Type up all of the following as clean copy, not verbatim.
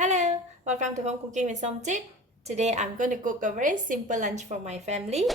Hello, welcome to Home Cooking with Somjit. Today I'm going to cook a very simple lunch for my family,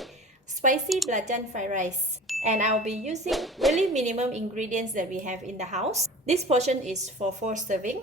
spicy belacan fried rice. And I'll be using really minimum ingredients that we have in the house. This portion is for 4 serving.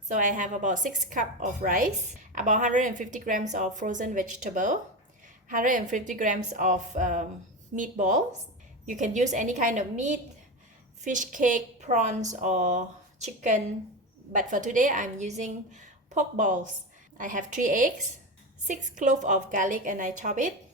So I have about 6 cups of rice, about 150 grams of frozen vegetable, 150 grams of meatballs. You can use any kind of meat, fish cake, prawns or chicken. But for today I'm using pork balls. I have 3 eggs, 6 cloves of garlic and I chop it,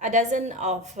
a dozen of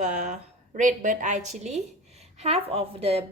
red bird eye chili, half of the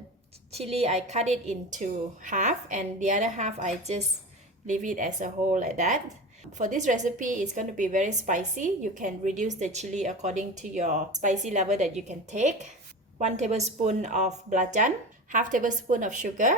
chili I cut it into half and the other half I just leave it as a whole like that. For this recipe, it's going to be very spicy. You can reduce the chili according to your spicy level that you can take. 1 tablespoon of belacan, half tablespoon of sugar,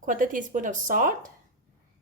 quarter teaspoon of salt,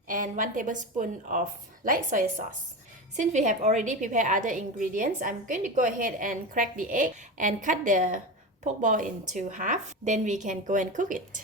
and 1 tablespoon of light soy sauce. Since we have already prepared other ingredients, I'm going to go ahead and crack the egg and cut the pork ball into half. Then we can go and cook it.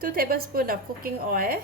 2 tablespoons of cooking oil.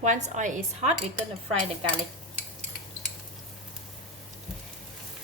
Once oil is hot, we're going to fry the garlic.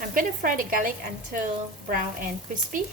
I'm going to fry the garlic until brown and crispy.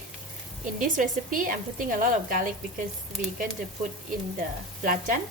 In this recipe, I'm putting a lot of garlic because we're going to put in the belacan.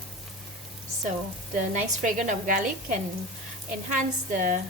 So the nice fragrance of garlic can enhance the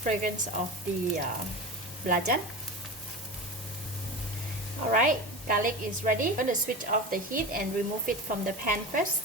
fragrance of the belacan. Alright, garlic is ready. I'm going to switch off the heat and remove it from the pan first.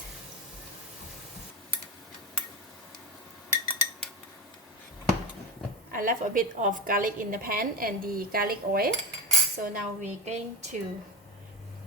I left a bit of garlic in the pan and the garlic oil. So now we're going to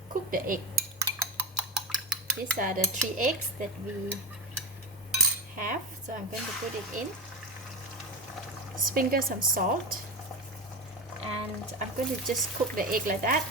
cook the egg. These are the 3 eggs that we have. So I'm going to put it in. Sprinkle some salt. And I'm going to just cook the egg like that.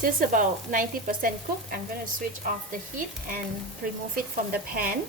Just about 90% cooked. I'm going to switch off the heat and remove it from the pan.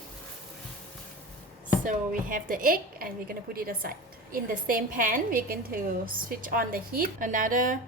So we have the egg and we're going to put it aside. In the same pan, we're going to switch on the heat. Another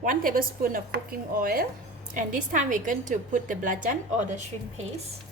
1 tablespoon of cooking oil. And this time we're going to put the belacan or the shrimp paste.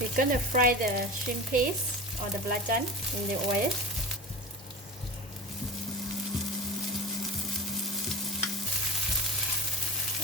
We're going to fry the shrimp paste or the belacan in the oil.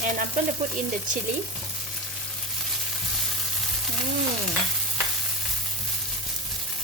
And I'm going to put in the chili.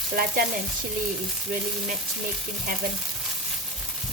Belacan and chili is really match in heaven.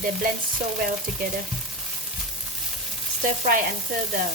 They blend so well together. Stir fry until the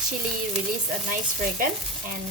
chili release a nice fragrance. And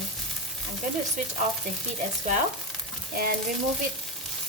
I'm going to switch off the heat as well and remove it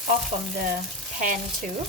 off from the pan too.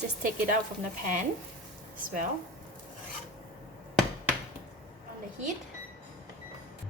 Just take it out from the pan as well. On the heat,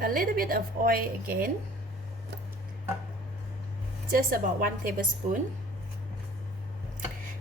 a little bit of oil again. Just about 1 tablespoon.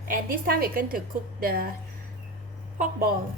And this time we're going to cook the pork ball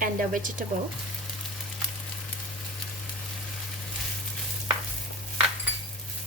and the vegetable.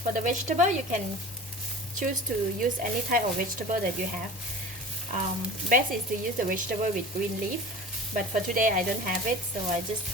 For the vegetable, you can choose to use any type of vegetable that you have. Best is to use the vegetable with green leaf, but for today I don't have it, so I just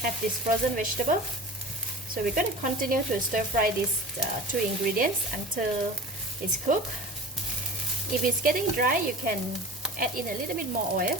have this frozen vegetable. So we're going to continue to stir fry these 2 ingredients until it's cooked. If it's getting dry, you can add in a little bit more oil.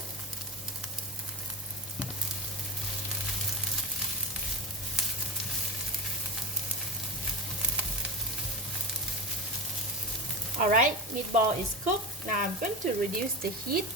Alright, meatball is cooked. Now I'm going to reduce the heat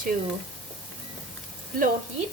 to low heat.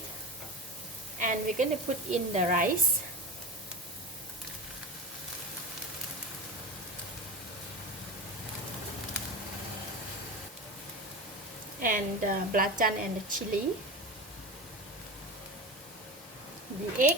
And we're going to put in the rice. And the belacan and the chili, the egg,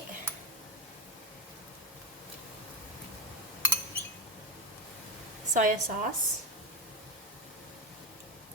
soy sauce,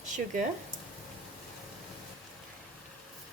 sugar,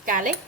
garlic.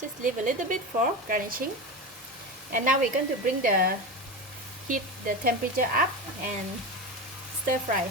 Just leave a little bit for garnishing. And now we're going to bring the temperature up and stir fry.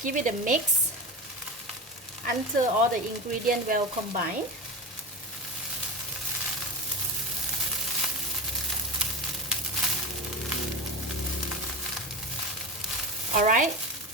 Give it a mix until all the ingredients well combined. Alright,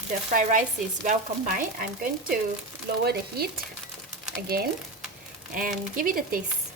the fried rice is well combined. I'm going to lower the heat again and give it a taste.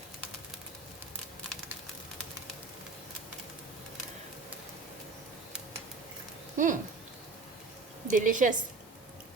Delicious.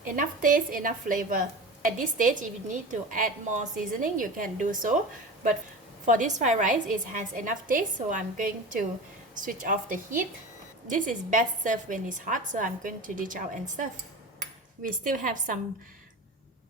Enough taste, enough flavor. At this stage, if you need to add more seasoning, you can do so. But for this fried rice, it has enough taste, so I'm going to switch off the heat. This is best served when it's hot, so I'm going to dish out and serve. We still have some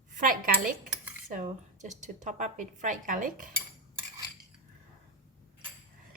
fried garlic, so just to top up with fried garlic.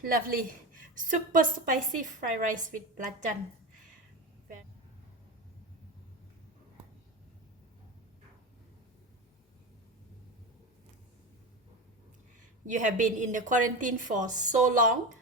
Lovely, super spicy fried rice with belacan. You have been in the quarantine for so long,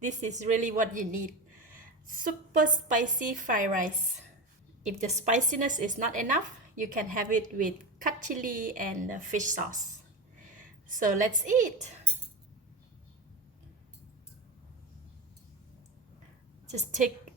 this is really what you need. Super spicy fried rice. If the spiciness is not enough, you can have it with cut chilli and fish sauce. So let's eat. Just take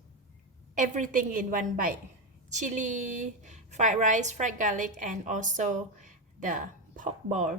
everything in one bite. Chili, fried rice, fried garlic, and also the pork ball.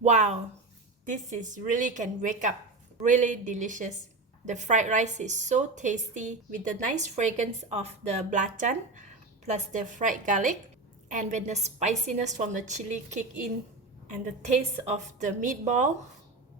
Wow, this is really can wake up. Really delicious. The fried rice is so tasty with the nice fragrance of the belacan plus the fried garlic. And when the spiciness from the chili kick in and the taste of the meatball,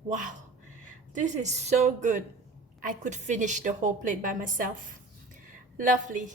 wow, this is so good. I could finish the whole plate by myself. Lovely.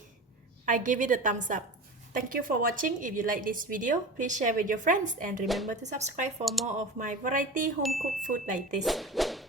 I give it a thumbs up. Thank you for watching. If you like this video, please share with your friends and remember to subscribe for more of my variety home cooked food like this.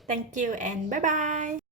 Thank you and bye bye.